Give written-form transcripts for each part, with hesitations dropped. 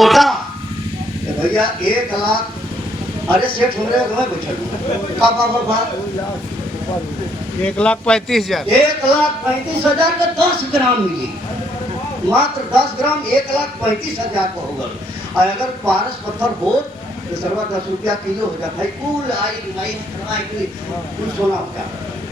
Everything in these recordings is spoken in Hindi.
कोटा भैया 1,00,000। अरे सेठ हमरे घर बैठल का बाबा 1,35,000 1,35,000 का 10 ग्राम मिली, मात्र 10 ग्राम 1,35,000 का हो गल। और अगर पारस पत्थर हो तो सरवा 10 रुपया किलो हो जाता है। कुल आई नहीं कुल सोना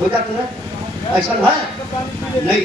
हो जाता है। ऐसा है नहीं।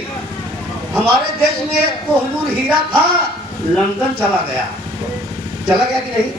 हमारे देश में एक कोहनूर हीरा था, लंदन चला गया कि नहीं?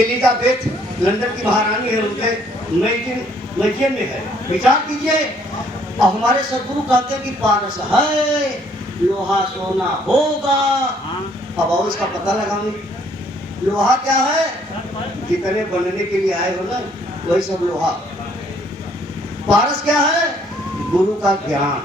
एलिजाबेथ लंदन की महारानी है, उनके म्यूजियम में है। विचार कीजिए। और हमारे सदगुरु कहते हैं कि पारस है, लोहा सोना होगा। अब इसका पता लगाओ, लोहा क्या है? जितने बनने के लिए आए हो ना, वही सब लोहा। पारस क्या है? गुरु का ज्ञान।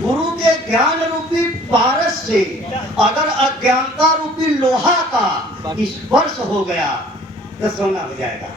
गुरु के ज्ञान रूपी पारस से अगर अज्ञानता रूपी लोहा का स्पर्श हो गया तो सोना हो जाएगा।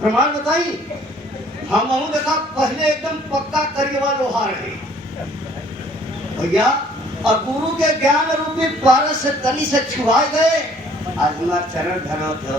प्रमाण बताइए। हम देखा पहले एकदम पक्का करिएवा लोहा रहे भैया, और गुरु के ज्ञान रूपी पारस से तनी से छुआए गए। आज हमारा चरण धरा था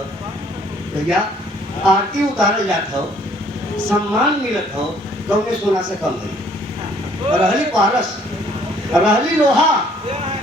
भैया, आरती उतारे जात हो, सम्मान मिलत हो, तो उन्हें सोना से कम है। रहली पारस, रहली लोहा,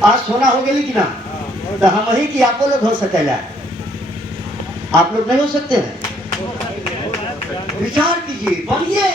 आज सोना हो गई कि ना? तो हम ही कि आपो लोग हो सकेला, आप लोग नहीं हो सकते हैं। विचार कीजिए, बनिए,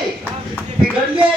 बिगड़िए।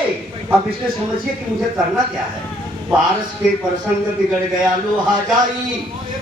अब इसमें समझिए कि मुझे करना क्या है। पारस के प्रसंग बिगड़ गया लोहा जाई,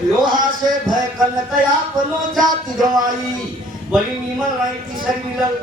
लोहा से भय कनकया पलो जाति गवाई। बड़ी नीमन लाई तीसरी मिलल,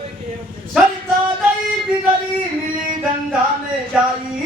सरिता गई बिगड़ी मिली गंगा में जाई।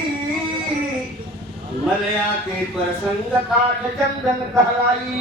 मलया के प्रसंग काठ चंदन कहलाई।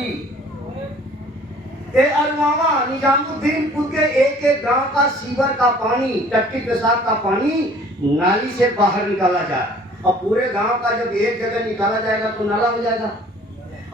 अरवावा निजामुद्दीनपुर के एक गांव का सीवर का पानी, टट्टी पेशाब का पानी नाली से बाहर निकाला जाए। और पूरे गांव का जब एक जगह निकाला जाएगा तो नाला हो जाएगा।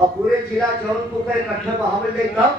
और पूरे जिला जौनपुर का इकट्ठा बहावल गई, तब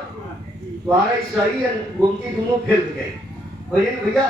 तुम्हारा सही गोमती दोनों फेल हो गए भैया।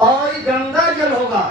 और गंगा जल होगा,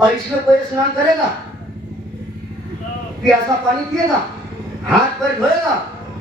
और इसमें कोई स्नान करेगा? प्यासा पानी पिएगा? हाथ पैर धोएगा?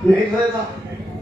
नहीं धोएगा।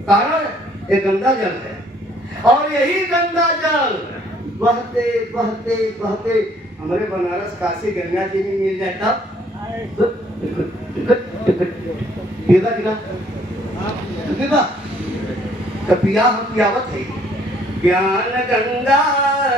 कारण ये गंगा जल है। और यही गंगा जल बहते बहते बहते हमारे बनारस काशी गंगा जी में मिल जाए तब पिया हम पियावत है। ज्ञान गंगा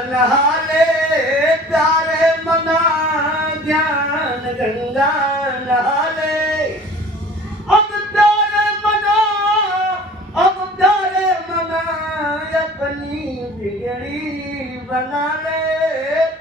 नहाले प्यारे मना, ज्ञान गंगा नहाले अब प्यारे मना, अब प्यारे मना अपनी बिगड़ी बना ले।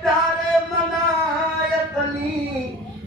प्यारे मना अपनी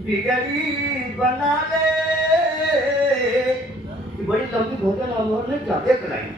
बिगड़ी बना ले। बड़ी लंबी भोजन हम ने ज्यादा कराई।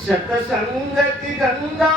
सत्संग की गंगा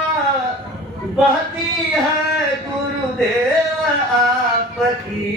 बहती है गुरुदेव आपकी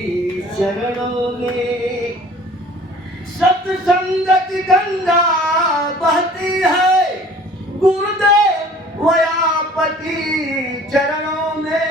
चरणों में। सत्संग की गंगा बहती है गुरुदेव आपकी चरणों में।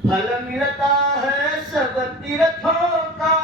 फल मिलता है सब तीर्थों का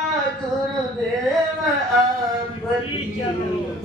गुरुदेव आपकी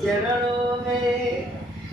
चरणों में।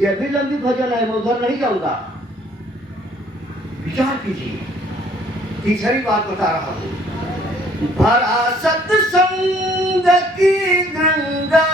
यह भी लंबी भजन है, मैं उधर नहीं जाऊंगा। विचार कीजिए। तीसरी बात बता रहा हूं। भरा सत्संग की गंगा,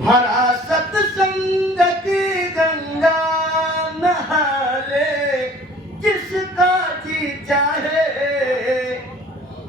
भरा सत्संग की गंगा नहाले जिसका जी चाहे।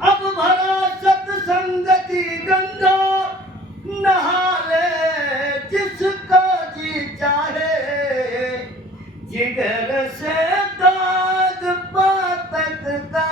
अब भरा सत्संग की गंगा नहाले जिसका जी चाहे। जिगर से दाग पातक का,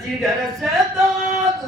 जिगर से दाग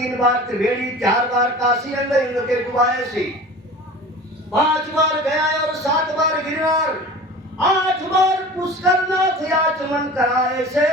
3 बार त्रिवेणी, 4 बार काशी अंग इंग के डुबाए से, 5 बार गया और 7 बार गिरनार, 8 बार पुष्करनाथ आचमन कराए से,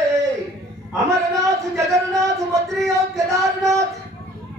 अमरनाथ जगन्नाथ बद्री और केदारनाथ,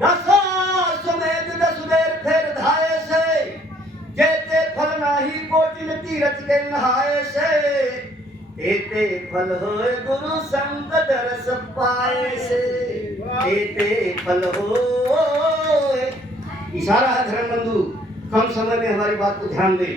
10 समेत 10 बेर फेर धाये से, जेते फल नाही कोटिन तीरथ के नहाए से, एते फल होए गुरु संग दरस पाए से, एते फल होए। इशारा है धर्म बंधु, कम समय में हमारी बात को ध्यान दें,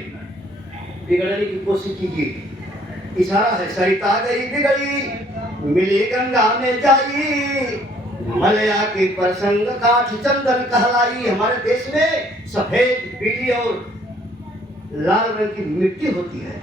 बिगड़ने की कोशिश कीजिए। इशारा है, सरिता गई बिगड़ी मिली गंगा में जाई, मलया के प्रसंग काठ चंदन कहलाई। हमारे देश में सफेद, पीली और लाल रंग की मिट्टी होती है,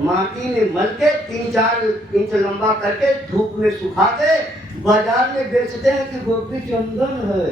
माटी में मल के 3-4 इंच लंबा करके धूप में सुखा के बाजार में बेचते हैं कि गोपी चंदन है,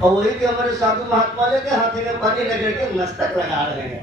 और वही के हमारे साधु महात्मा लेके हाथी में पानी लगा के मस्तक लगा रहे हैं।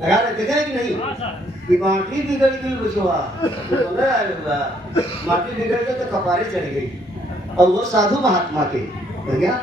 लगा रहे देखे कि नहीं कि माटी बिगड़ गई बुझवा, माटी बिगड़ गई तो कपारे चढ़ गई, और वो साधु महात्मा के भैया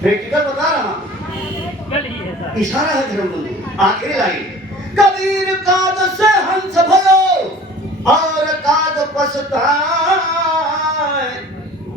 प्रैक्टिकल बता रहा। इशारा है धर्म बंधु। आखिरी लाइन, कबीर काद से हंस भयो और काद पछताए,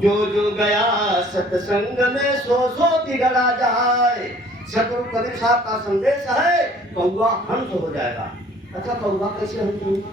जो गया सत्संग में सो बिगड़ा जाए। सतगुरु कबीर साहब का संदेश है, कौवा हंस हो जाएगा। अच्छा कौवा कैसे हंस होगा?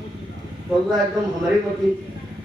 कौवा एकदम हमारे मती,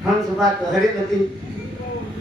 हंस बात हरे मती,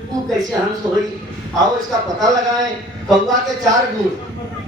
वो कैसे हंस होगी? आओ इसका पता लगाएं। कौवा के 4 गुण।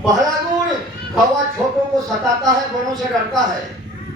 पहला गुण, कौवा छोटों को सताता है, बड़ों से डरता है।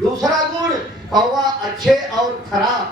दूसरा गुण, कौवा अच्छे और खराब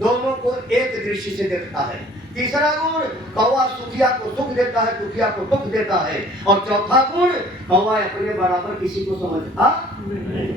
दोनों को एक दृष्टि से देखता है। तीसरा गुण, कौवा सुखिया को सुख देता है, दुखिया को दुख देता है। और चौथा गुण, कौवा अपने बराबर किसी को समझता नहीं।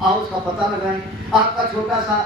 आओ उसका पता लगाएं। आपका छोटा सा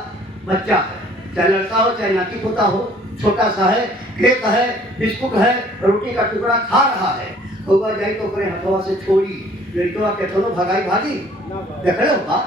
बच्चा है, चाहे लड़का हो चाहे नाती पोता हो, छोटा सा है, केक है, बिस्कुट है, रोटी का टुकड़ा खा रहा है। कौवा जाए तो अपने हथवा से छोड़ी, लड़कवा के थोनो भगाई भागी देख रहे होगा,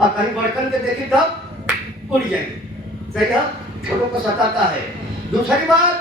और कहीं बड़कन के देखी तब उड़ जाएगी। सही है, छोटों को सताता है। दूसरी बात,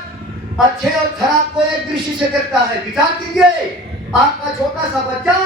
अच्छे और खराब को एक दृष्टि से देखता है। विचार कीजिए, आपका छोटा सा बच्चा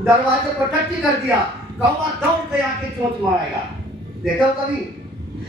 दरवाजे पर टट्टी कर दिया, कौवा दौड़ के आके चोंच मारेगा, देखो कभी?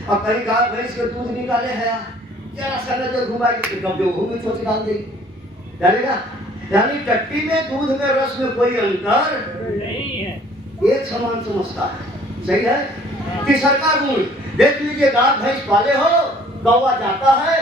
और कहीं गाय भैंस के दूध निकाले है, जरा सा नजर घुमाएगी तो कब घूमी चोंच डाल देगी, डालेगा। यानी टट्टी में, दूध में, रस में कोई अंतर नहीं है, एक समान समझता है। सही है। तीसरा गुण देख लीजिए, गाय भैंस पाले हो, कौवा जाता है,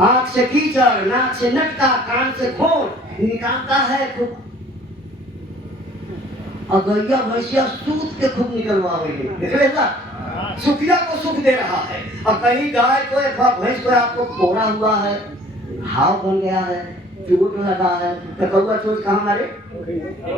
आंख से कीचड़, नाक से नटका, कान से खोट निकालता है खूब, और गैया भैंसिया सूत के खूब निकलवाएंगे, देख लेगा। सुखिया को सुख दे रहा है, और कहीं गाय को या भैंस को आपको फोड़ा हुआ है, घाव बन गया है, चोट लगा है, तो कौवा चोट कहाँ मारे?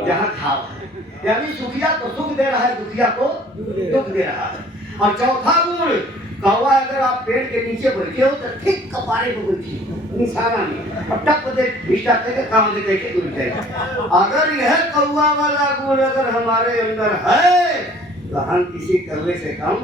जहाँ घाव है। यानी सुखिया को सुख दे रहा है, दुखिया को दुख दे रहा है। और चौथा गुण, कौवा अगर आप पेड़ के नीचे बैठे हो तो ठीक कपारे को बैठी, निशाना नहीं, और टप दे भिष्टा करके काम दे के उड़ जाएगा। अगर यह कौवा वाला गुण अगर हमारे अंदर है तो हम किसी कौवे से कम।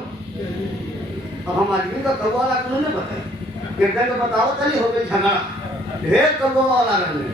अब हम आदमी का कौवा वाला गुण नहीं बताए, एक दिन बताओ चलिए हो गई झगड़ा, ढेर कौवा वाला रहने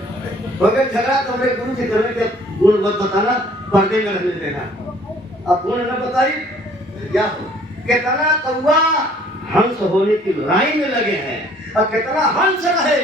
हो गया झगड़ा, तो हमारे गुरु जी करने के गुण मत बताना, पर्दे में रहने देना। अब गुण न बताई क्या हो? कितना कौवा हंस होने की लाइन में लगे हैं, और कितना हंस रहे,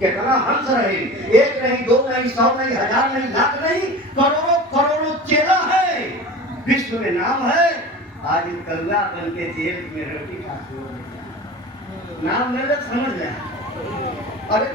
कितना हंस रहे। 1 नहीं, 2 नहीं, 100 नहीं, 1000 नहीं, लाख नहीं, करोड़ों करोड़ों चेला है, विश्व में नाम है। आज कौवा बन के जेल में रोटी खाते हो, नाम ले समझ ले। अरे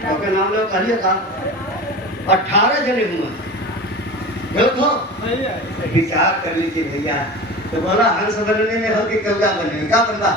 तो नाम लो कहिए का 18 जने हुए, गलत हो? विचार कर लीजिए भैया। तो बोला हंस बनने में हो कि कौवा बनने में, क्या बनवा?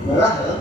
बोला हो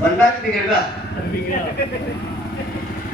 बनना कि बिगड़वा?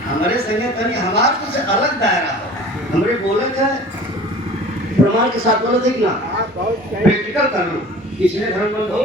हमारे संगे तनी हमारे कुछ अलग दायरा हो, हमारे बोले का प्रमाण के साथ बोलो थे कि ना, प्रैक्टिकल कर लो। इसलिए धर्म बंद हो,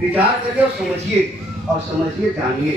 विचार करिए और समझिए, और समझिए जानिए।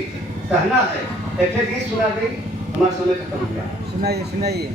कहना है एक गीत सुना देगी, हमारा समय खत्म हो गया। सुनाइए सुनाइए।